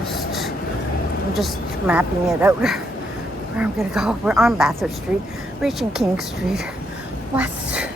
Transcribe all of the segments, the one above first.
first. I'm just mapping it out where I'm gonna go. We're on Bathurst Street, reaching King Street West.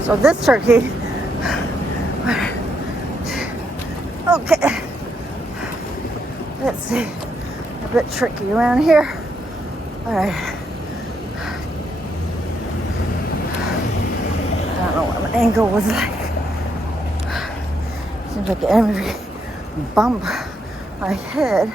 So this turkey, okay, let's see, a bit tricky around here. All right, I don't know what my angle was like. Seems like every bump I hit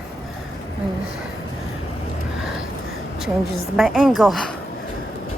changes my angle.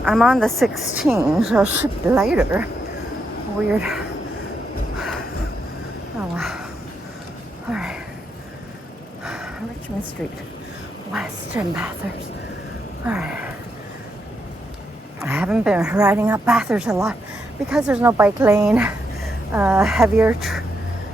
I'm on the 16, so it should be lighter. Weird. Oh wow. Alright. Richmond Street, West and Bathurst. Alright. I haven't been riding up Bathurst a lot because there's no bike lane, heavier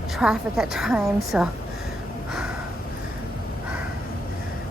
traffic at times, so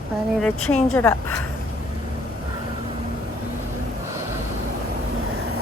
but I need to change it up.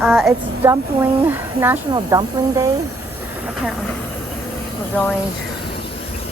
It's Dumpling, National Dumpling Day. I can't remember.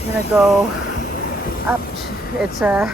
We're gonna go up. It's a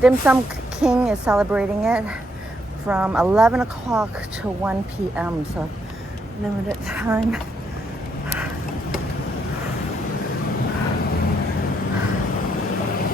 Dim Sum King is celebrating it from 11 o'clock to 1 p.m. So limited time.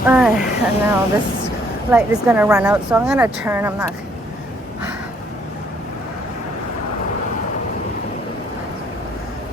Alright, and now this light is gonna run out, so I'm gonna turn. I'm not.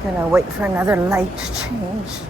Gonna wait for another light to change.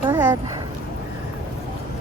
Go ahead.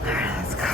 Alright, let's go.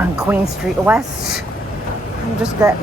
On Queen Street West. I'm just gonna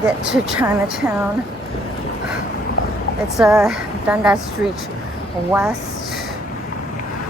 get to Chinatown. It's Dundas Street West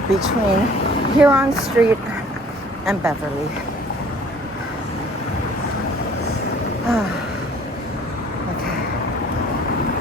between Huron Street and Beverly. Okay.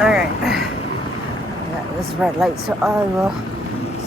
Alright. I got this red light, so I will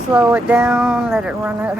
slow it down, let it run out.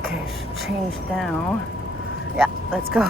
Okay, should change down. Yeah, let's go.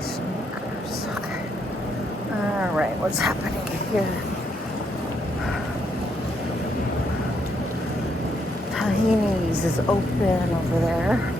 Sneakers. Okay. All right. What's happening here? Tahini's is open over there.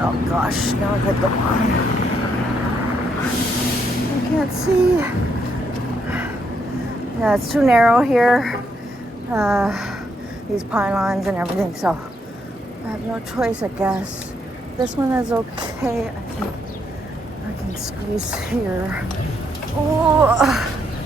Oh gosh! Now I got the one. I can't see. Yeah, it's too narrow here. These pylons and everything, so I have no choice, I guess. This one is okay. I can squeeze here. Oh,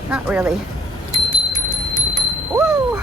not really. Woo!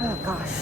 Oh gosh.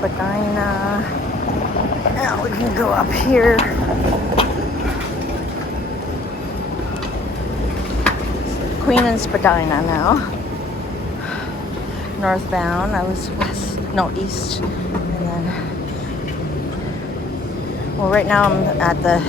Spadina. Now we can go up here. Queen and Spadina now. Northbound. I was east. And then, well, right now I'm at the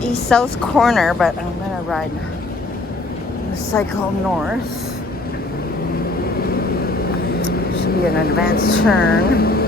east-south corner, but I'm gonna ride the cycle north. Should be an advanced turn.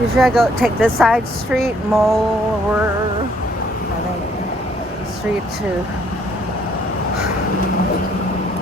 Usually I go take this side street, more, I think, street to,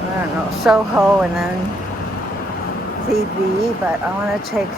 I don't know, Soho and then VB, but I want to take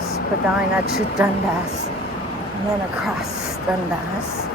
Spadina to Dundas and then across Dundas.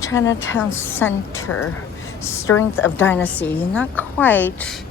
Chinatown Center, strength of dynasty. Not quite.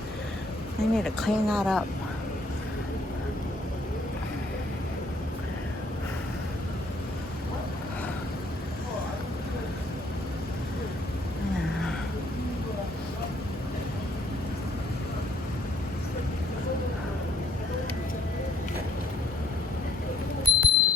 I need to clean that up.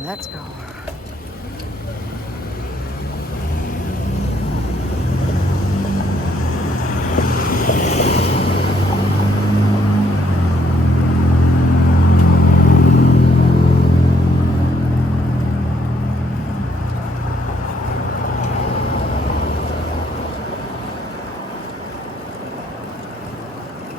Let's go.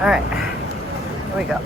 All right, here we go.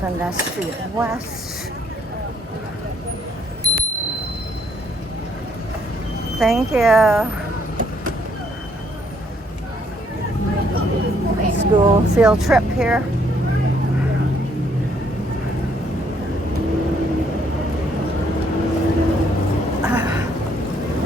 Dundas Street West. Thank you. School field trip here.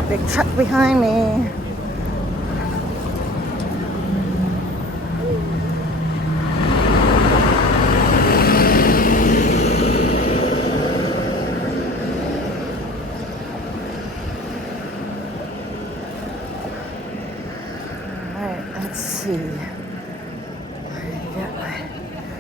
Big truck behind me. Let's see.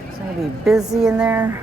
It's going to be busy in there.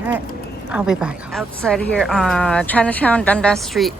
Alright, I'll be back. Outside here on Chinatown, Dundas Street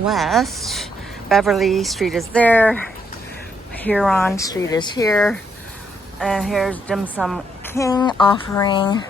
West. Beverly Street is there. Huron Street is here. And here's Dim Sum King offering,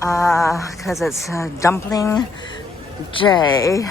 because it's Dumpling J,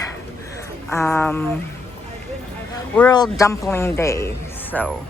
World Dumpling Day. So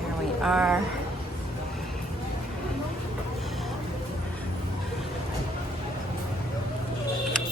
here we are.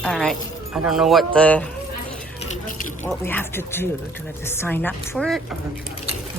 All right. I don't know what we have to do. Do we have to sign up for it, or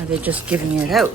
are they just giving it out?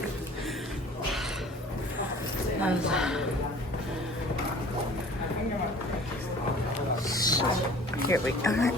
Here we are.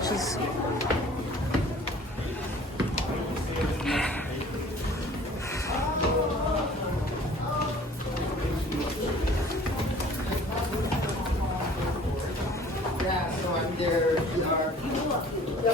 Jeez.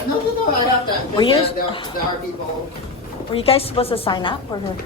No, I have to. Were you? There are people. Were you guys supposed to sign up, or everyone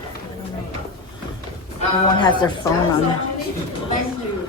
has their phone on? Thank you.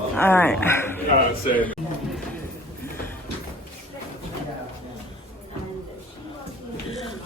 All right. Same.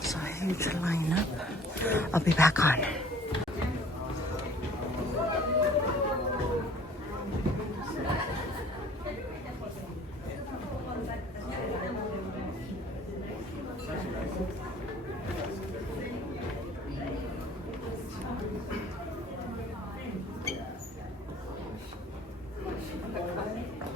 So I need to line up. I'll be back on.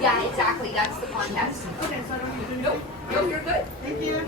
Yeah, exactly. That's the contest. Okay, so I don't need to. Nope, you're good. Thank you.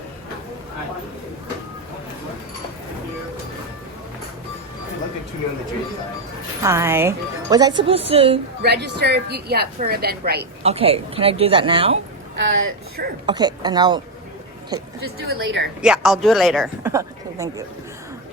Look at you on the trade side. Hi. Was I supposed to? Register if you, yeah, for Eventbrite. Okay. Can I do that now? Sure. Okay. And I'll. Okay. Just do it later. Yeah, I'll do it later. Okay, thank you.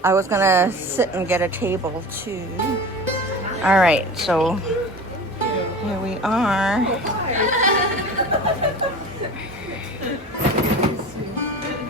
I was gonna sit and get a table too. All right. So here we are.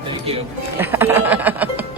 Thank you.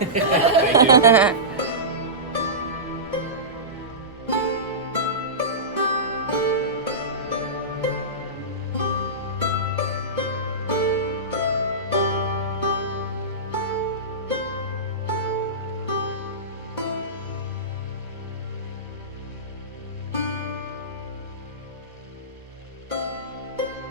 Thank you.